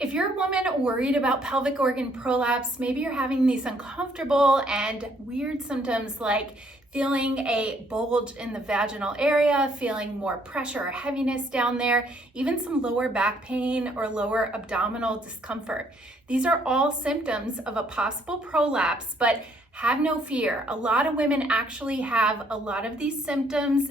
If you're a woman worried about pelvic organ prolapse, maybe you're having these uncomfortable and weird symptoms like feeling a bulge in the vaginal area, feeling more pressure or heaviness down there, even some lower back pain or lower abdominal discomfort. These are all symptoms of a possible prolapse, but have no fear. A lot of women actually have a lot of these symptoms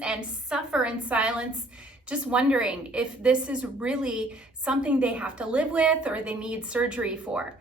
and suffer in silence, just wondering if this is really something they have to live with or they need surgery for.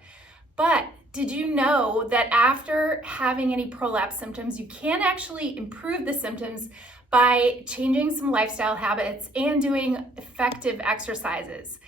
But did you know that after having any prolapse symptoms, you can actually improve the symptoms by changing some lifestyle habits and doing effective exercises?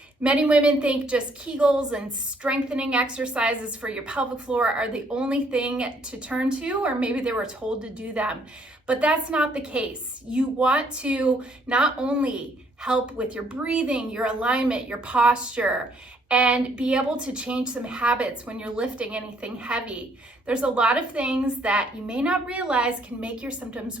Many women think just Kegels and strengthening exercises for your pelvic floor are the only thing to turn to, or maybe they were told to do them. But that's not the case. You want to not only help with your breathing, your alignment, your posture, and be able to change some habits when you're lifting anything heavy. There's a lot of things that you may not realize can make your symptoms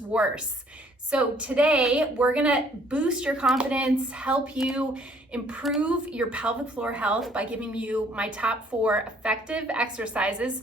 worse. So today, we're gonna boost your confidence, help you improve your pelvic floor health by giving you my top 4 effective exercises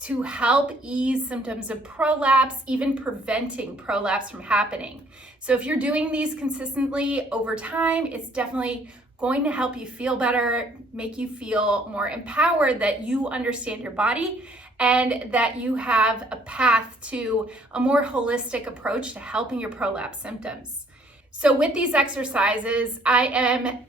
to help ease symptoms of prolapse, even preventing prolapse from happening. So if you're doing these consistently over time, it's definitely going to help you feel better, make you feel more empowered that you understand your body and that you have a path to a more holistic approach to helping your prolapse symptoms. So with these exercises, I am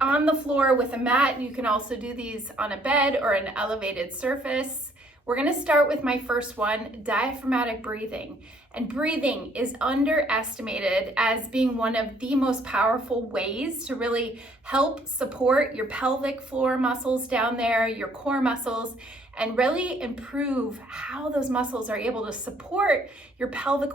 on the floor with a mat. You can also do these on a bed or an elevated surface. We're gonna start with my first one, diaphragmatic breathing. And breathing is underestimated as being one of the most powerful ways to really help support your pelvic floor muscles down there, your core muscles, and really improve how those muscles are able to support your pelvic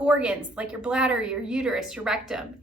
organs like your bladder, your uterus, your rectum.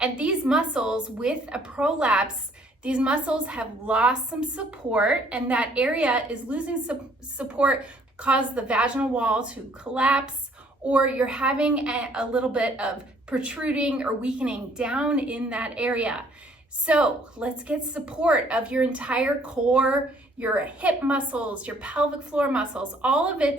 And these muscles with a prolapse, these muscles have lost some support, and that area is losing support, cause the vaginal wall to collapse, or you're having a little bit of protruding or weakening down in that area. So let's get support of your entire core, your hip muscles, your pelvic floor muscles. All of it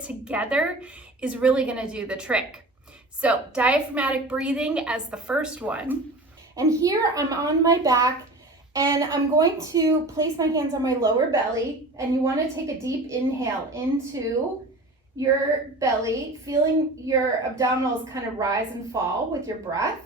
together is really gonna do the trick. So diaphragmatic breathing as the first one. And here I'm on my back, and I'm going to place my hands on my lower belly, and you want to take a deep inhale into your belly, feeling your abdominals kind of rise and fall with your breath.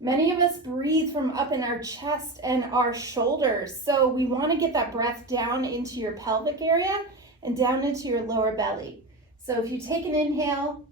Many of us breathe from up in our chest and our shoulders, so we want to get that breath down into your pelvic area and down into your lower belly. So if you take an inhale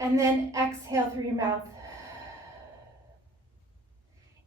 and then exhale through your mouth.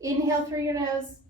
Inhale through your nose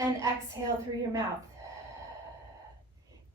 and exhale through your mouth.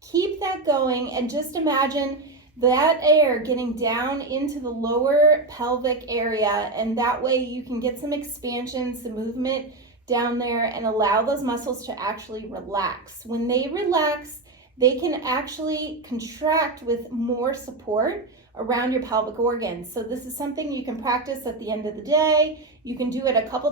Keep that going and just imagine that air getting down into the lower pelvic area, and that way you can get some expansion, some movement down there and allow those muscles to actually relax. When they relax, they can actually contract with more support around your pelvic organs. So this is something you can practice at the end of the day. You can do it a couple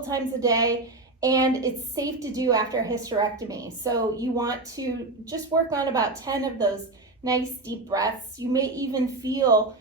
times a day, and it's safe to do after a hysterectomy. So you want to just work on about 10 of those nice deep breaths. You may even feel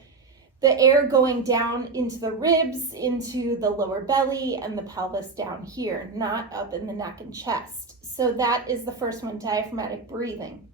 the air going down into the ribs, into the lower belly and the pelvis down here, not up in the neck and chest. So that is the first one, diaphragmatic breathing.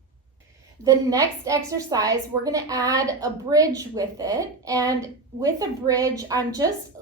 The next exercise, we're gonna add a bridge with it. And with a bridge, I'm just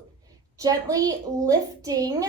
gently lifting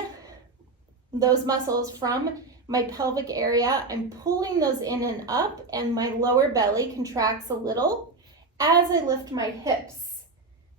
those muscles from my pelvic area. I'm pulling those in and up, and my lower belly contracts a little as I lift my hips.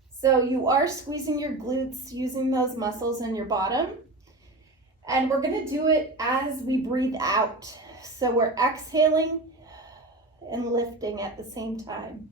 So you are squeezing your glutes using those muscles in your bottom. And we're gonna do it as we breathe out. So we're exhaling and lifting at the same time.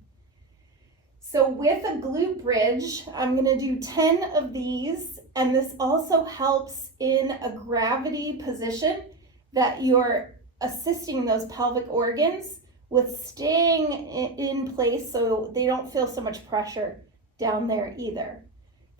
So with a glute bridge, I'm gonna do 10 of these, and this also helps in a gravity position that you're assisting those pelvic organs with staying in place so they don't feel so much pressure down there either.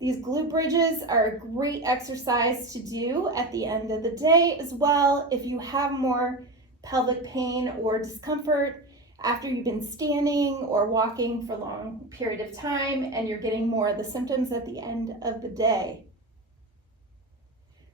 These glute bridges are a great exercise to do at the end of the day as well if you have more pelvic pain or discomfort after you've been standing or walking for a long period of time and you're getting more of the symptoms at the end of the day.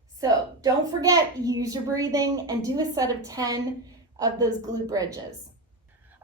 So don't forget, use your breathing and do a set of 10 of those glute bridges.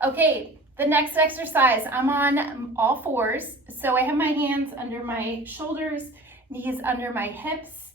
Okay, the next exercise, I'm on all fours. So I have my hands under my shoulders, knees under my hips,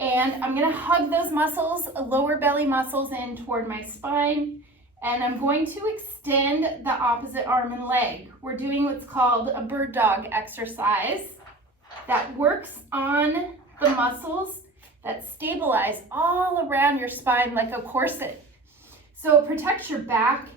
and I'm gonna hug those muscles, lower belly muscles in toward my spine, and I'm going to extend the opposite arm and leg. We're doing what's called a bird dog exercise that works on the muscles that stabilize all around your spine like a corset. So it protects your back,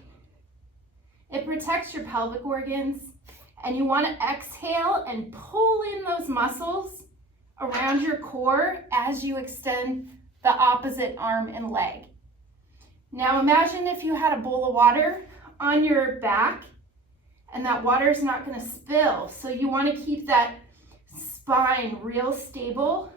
it protects your pelvic organs, and you want to exhale and pull in those muscles around your core as you extend the opposite arm and leg. Now imagine if you had a bowl of water on your back and that water is not going to spill. So you want to keep that spine real stable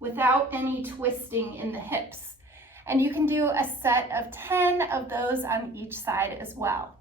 without any twisting in the hips. And you can do a set of 10 of those on each side as well.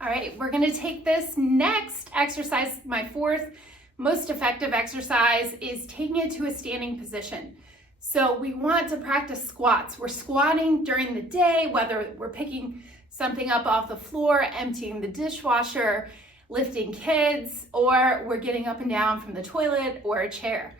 All right, we're gonna take this next exercise. My fourth most effective exercise is taking it to a standing position. So we want to practice squats. We're squatting during the day, whether we're picking something up off the floor, emptying the dishwasher, lifting kids, or we're getting up and down from the toilet or a chair.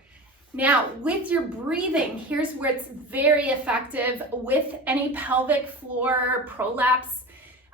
Now, with your breathing, here's where it's very effective with any pelvic floor prolapse,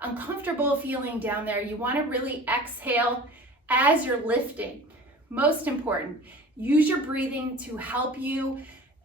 uncomfortable feeling down there. You want to really exhale as you're lifting. Most important, use your breathing to help you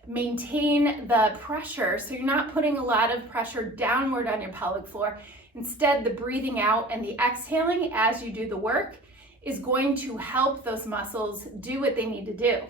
maintain the pressure so you're not putting a lot of pressure downward on your pelvic floor. Instead, the breathing out and the exhaling as you do the work is going to help those muscles do what they need to do.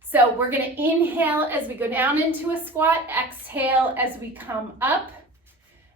So we're going to inhale as we go down into a squat, exhale as we come up.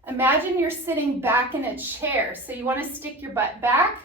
Imagine you're sitting back in a chair. So you want to stick your butt back.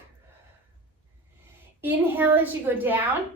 Inhale as you go down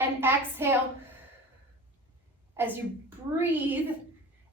and exhale as you breathe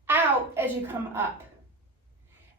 out as you come up.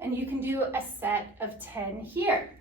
And you can do a set of 10 here.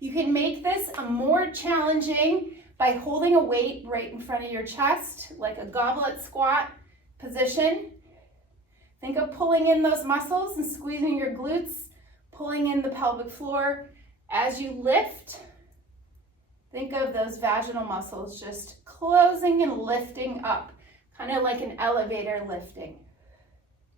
You can make this a more challenging by holding a weight right in front of your chest, like a goblet squat position. Think of pulling in those muscles and squeezing your glutes, pulling in the pelvic floor. As you lift, think of those vaginal muscles just closing and lifting up, kind of like an elevator lifting.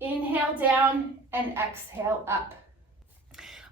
Inhale down and exhale up.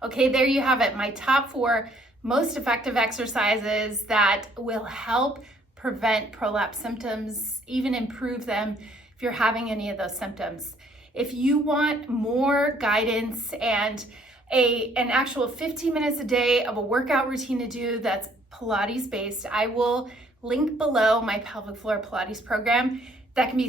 Okay, there you have it, my top 4 most effective exercises that will help prevent prolapse symptoms, even improve them if you're having any of those symptoms. If you want more guidance and an actual 15 minutes a day of a workout routine to do that's Pilates-based, I will link below my pelvic floor Pilates program that can be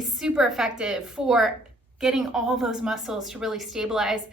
super effective for getting all those muscles to really stabilize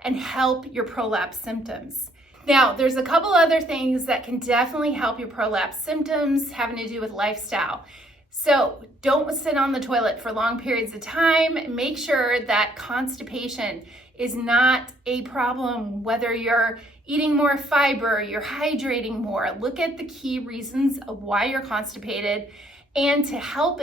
and help your prolapse symptoms. Now, there's a couple other things that can definitely help your prolapse symptoms having to do with lifestyle. So don't sit on the toilet for long periods of time. Make sure that constipation is not a problem, whether you're eating more fiber, you're hydrating more. Look at the key reasons of why you're constipated. And to help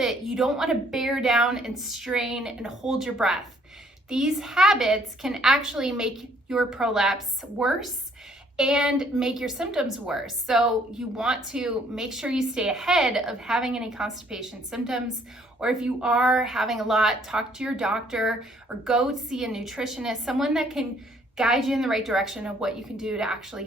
it, you don't want to bear down and strain and hold your breath. These habits can actually make your prolapse worse and make your symptoms worse. So you want to make sure you stay ahead of having any constipation symptoms, or if you are having a lot, talk to your doctor or go see a nutritionist, someone that can guide you in the right direction of what you can do to actually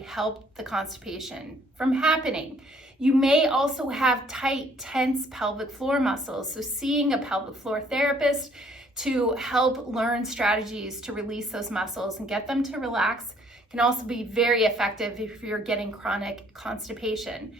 help the constipation from happening. You may also have tight, tense pelvic floor muscles, so seeing a pelvic floor therapist to help learn strategies to release those muscles and get them to relax can also be very effective if you're getting chronic constipation.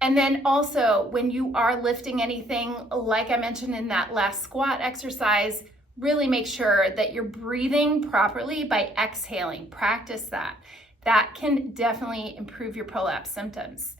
And then also, when you are lifting anything, like I mentioned in that last squat exercise, really make sure that you're breathing properly by exhaling. Practice that. That can definitely improve your prolapse symptoms.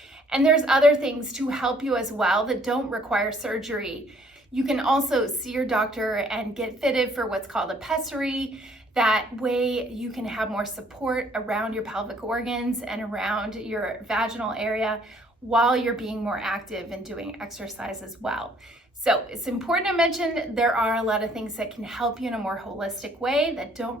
And there's other things to help you as well that don't require surgery. You can also see your doctor and get fitted for what's called a pessary. That way you can have more support around your pelvic organs and around your vaginal area while you're being more active and doing exercise as well. So it's important to mention there are a lot of things that can help you in a more holistic way that don't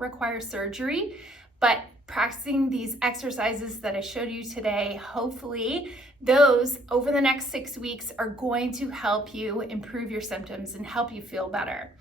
require surgery, but practicing these exercises that I showed you today, hopefully those over the next 6 weeks are going to help you improve your symptoms and help you feel better.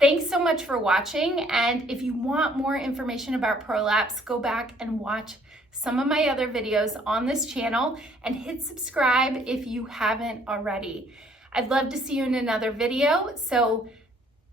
Thanks so much for watching, and if you want more information about Prolapse, go back and watch some of my other videos on this channel and hit subscribe if you haven't already. I'd love to see you in another video, so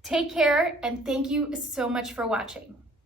take care and thank you so much for watching.